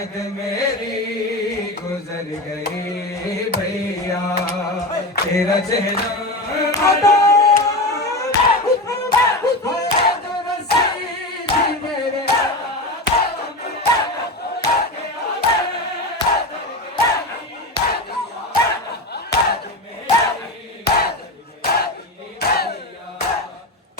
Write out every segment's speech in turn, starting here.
कैद मेरी गुजर गई भैया, तेरा चेहरा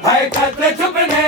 है कत्ल छुपने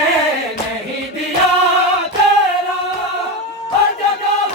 नहीं दिया तेरा, हर जगह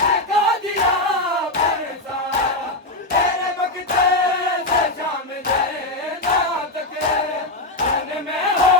दिखा दिया पैसा, तेरे बकते से शाम दे रात के दिन में हो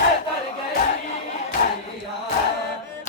के तर गई भैया,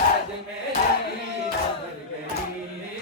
आज मेरी गुजर गई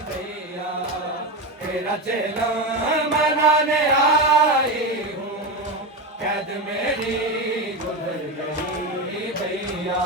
भैया, तेरा चेला मनाने आई हूँ, कैद मेरी गुजर गई भैया।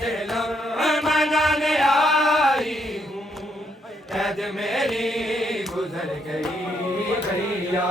चलो मनाने आई हूँ, कैद मेरी गुजर गई भैया।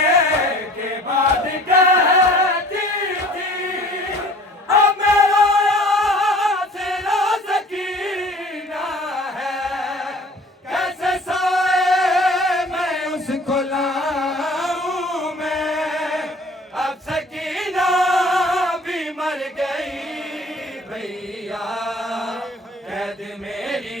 कैद मेरी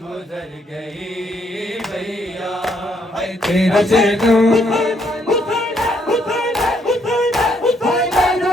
गुजर गई भैया, तेरा चेला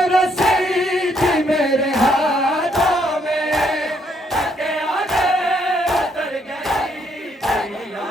रस्सी थी मेरे हाथों में, आगे आगे उतर गई भैया,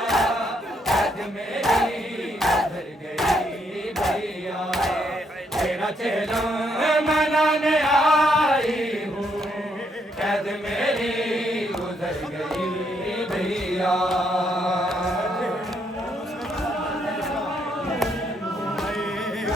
कैद मेरी गुजर गई भैया, तेरा चेला मनाने आई हूँ, कैद मेरी गुजर गई भैया।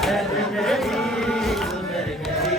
कैद मेरी गुजर गई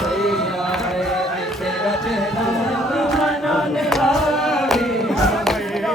भैया, तेरा चेहरा मनाने आई भैया।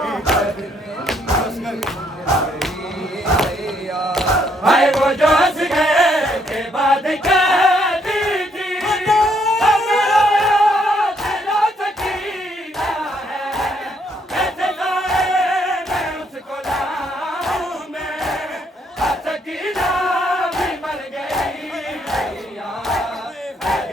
भाई वो जो हंस गए के बाद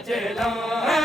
चलो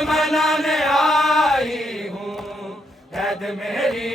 मनाने आई हूँ, कैद मेरी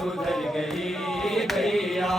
गुजर गई भैया।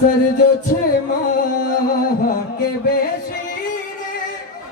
सर जो 6 माह के बेशीर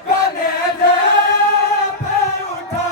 कनेज़े पे उठा,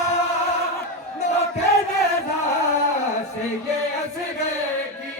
नोके नेज़ा से ये असग़र की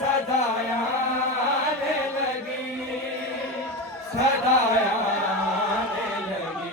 सदाएं आने लगी, सदाएं आने लगी,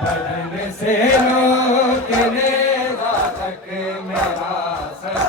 बदन से नोके नेज़ा तक मेरा सर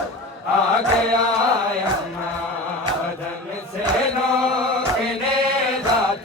आ गया अम्मा,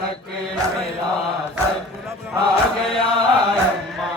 तक मेरा सब आ गया अम्मा,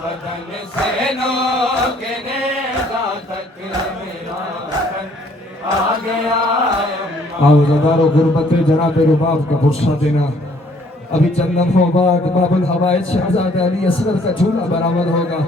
बदन से नोके नेज़ा तक मेरा आवाज़दारों गुरबत जनाब रुबाब का गुस्सा देना। अभी चंद लम्हों बाद बाबुल हवाइज शहजादे अली असगर का झूला बरामद होगा।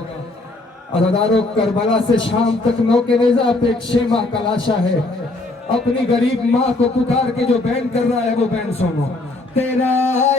अज़ादारों करबला से शाम तक नौके नेज़ा पे एक शेमा का लाशा है। अपनी गरीब माँ को पुकार के जो बैंड कर रहा है वो बैंड सुनो। तेरा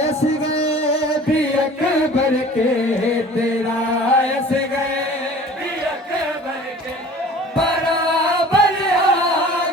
असगर भी अकबर के, तेरा असगर भी अकबर के बराबर आ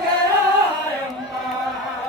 गया अम्मा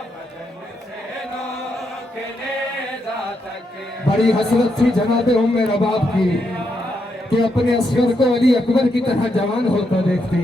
बदन से नोके नेज़ा तक। बड़ी हसरत थी जनाब उम्मे रबाब की कि अपने असगर को अली अकबर की तरह जवान होता देखती।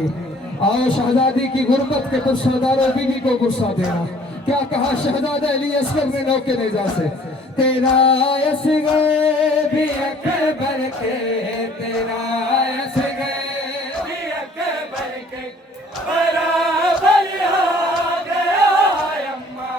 और शहजादी की गुर्बत के पुरसादारों बीवी को गुस्सा देना। क्या कहा शहजादा अली असगर ने नौके नेज़ा से, तेरा असगर भी अकबर के, तेरा असगर भी अकबर के बराबर आ गया अम्मा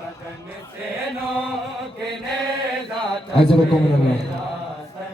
बदन से नौके नेज़ा तक।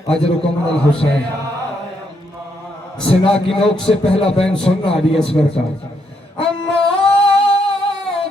अजरुकुम अल हुसैन। सिना की नोक से पहला बैन सुनना अली असगर का। अम्मा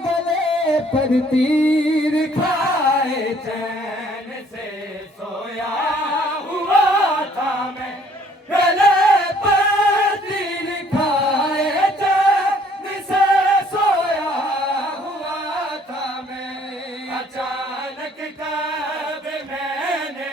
गले पर तीर खाए चैन से सोया हुआ था मैं, गले पर तीर खाए चैन से सोया हुआ था मैं। अचानक कब मैंने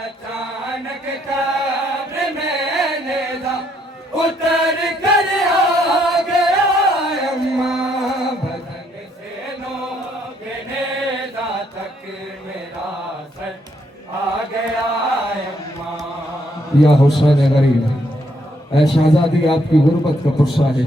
अचानक कब्र में नेज़ा उतर कर आ गया अम्मा बदन से नोके नेज़ा तक मेरा सर आ गया अम्मा। या हुसैन गरीब, ऐ शहजादी आपकी गुर्बत का पुरसा है।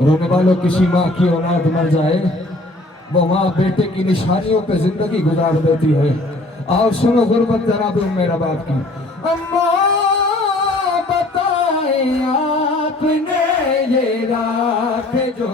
रोने वालों किसी माँ की औलाद मर जाए, वो माँ बेटे की निशानियों पे जिंदगी गुजार देती है। और सुनो गुर्बत जनाब उम्मे रबाब की। अम्मा बताए आपने ये राख जो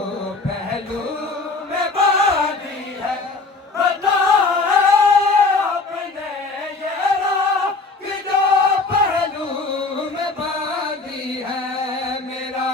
पहलू में बांधी है, बताए आपने ये राख जो पहलू में बांधी है। मेरा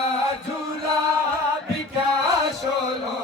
झूला भी क्या शोलो,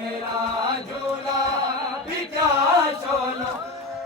मेरा झूला भी क्या शोलो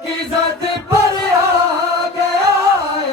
की ज़द पर आ गया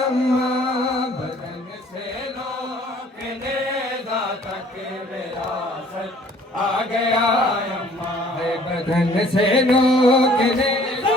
अम्मा बदन से नोके नेज़ा तक मेरा सर आ गया अम्मा बदन से नोके नेज़ा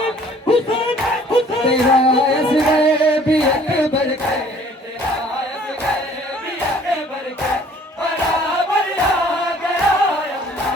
तेरा असगर भी अकबर के, तेरा असगर भी अकबर के बराबर आ गया अम्मा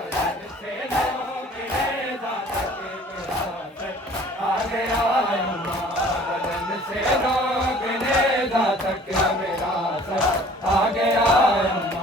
बदन से नोके नेज़ा तक मेरा सर आ गया अम्मा बदन से नोके नेज़ा तक मेरा सर आ गया अम्मा।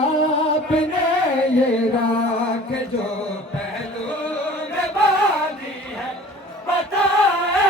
आपने ये राख जो पहलू में बांधी है, बताए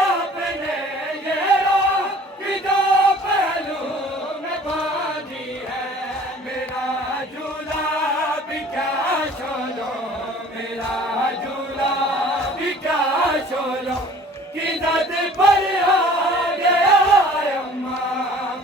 आपने ये राख जो पहलू में बांधी है। मेरा झूला भी क्या शोलो, मेरा झूला भी क्या शोलो की ज़द पर आ गया अम्मा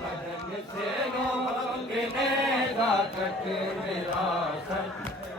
बदन से नोके नेज़ा तक मेरा सर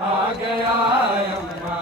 आ गया अम्मा।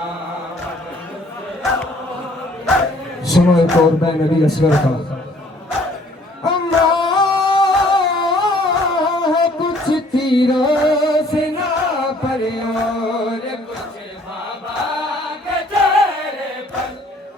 सुनो एक और बैन अली असगर का। अम्मा कुछ तीरों से ना पर और कुछ बाबा के चेहरे पर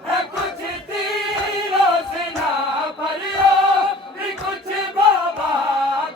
है, कुछ तीरों से ना पर और कुछ बाबा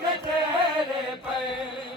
के चेहरे पर।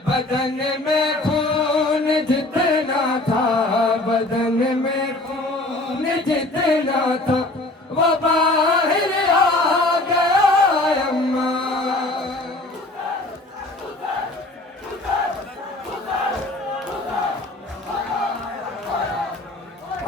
बदन में खून जितना था, बदन में खून जितना था वो बाहर आ गया अम्मा।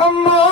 अम्मा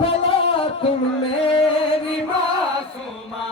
भला तुम मेरी मासूमा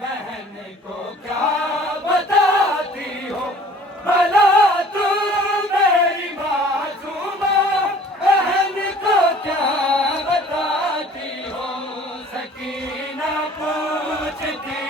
बहन को क्या बताती हो, भला तुम मेरी मासूमा बहन को क्या बताती हो। सकीना पूछती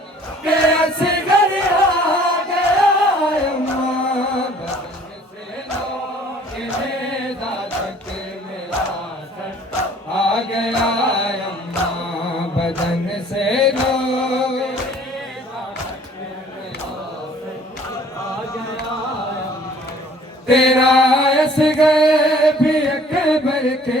ऐस गए भी अकबर के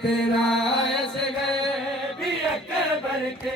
तेरा ऐस गए भी अकबर के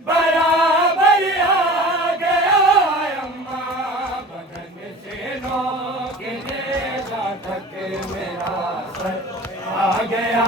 बराबर आ गया अम्मा बदन से नो गिरे तक मेरा सर आ गया